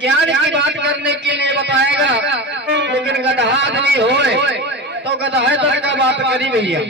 ज्ञान की बात करने के लिए बताएगा, लेकिन गधा आदमी होए तो गधाएतर का बात करी भैया।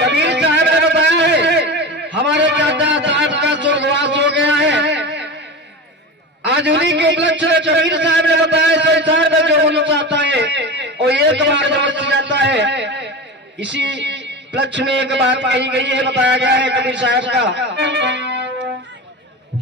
कबीर साहब ने बताया है हमारे दादा साहब का स्वर्गवास हो गया है। आज उन्हीं के उपलक्ष्य में कबीर साहब ने बताया संसार में जो होना चाहता है वो एक बार जब हो जाता है। इसी उपलक्ष्य में एक बात कही गई है, बताया गया है कबीर साहब का।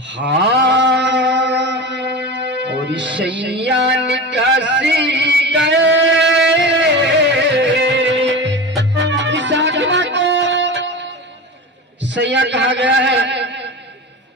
हाँ और सैया निकासी गए, इस आत्मा को सैया कहा गया है।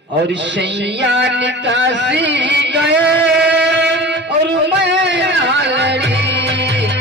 और सैया निकासी गए और मैं लड़ी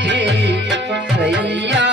थी सैया।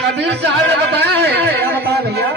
कबीर साहब ने बताया है, क्या बताया भैया?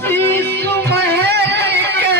शीशु महल के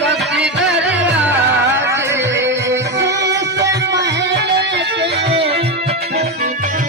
कसी दरवाजे, शीशु महल के कसी दरवाजे,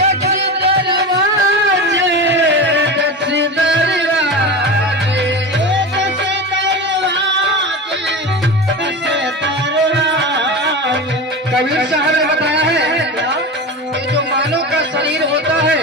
कसी दरवाजे, कसी दरवाजे, कसी दरवाजे। कबीर साहब ने बताया है जो मानव का शरीर होता है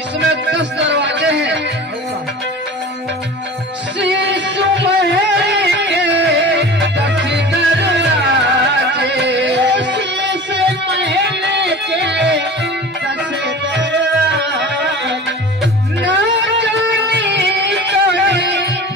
इसमें 10 दरवाजे हैं। शीशु महल के 10 दरवाजे, शीशु महल के 10 दरवाजे। ना जानी कोई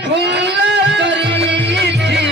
फूल करी थी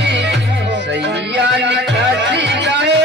सैया निकासी गए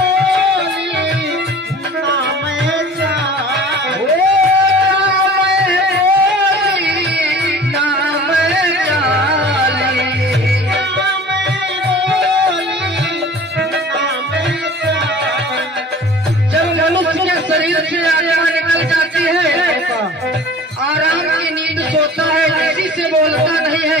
आराम की नींद सोता है, किसी से बोलता नहीं है।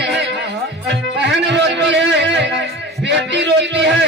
बहन रोती है, बेटी रोती है,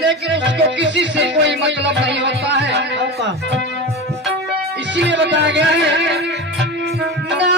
लेकिन उसको किसी से कोई मतलब नहीं होता है। इसलिए बताया गया है ना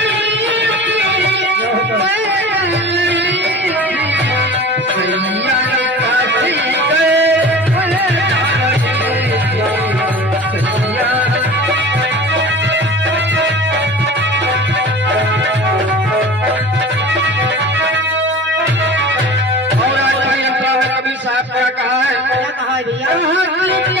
है भैया।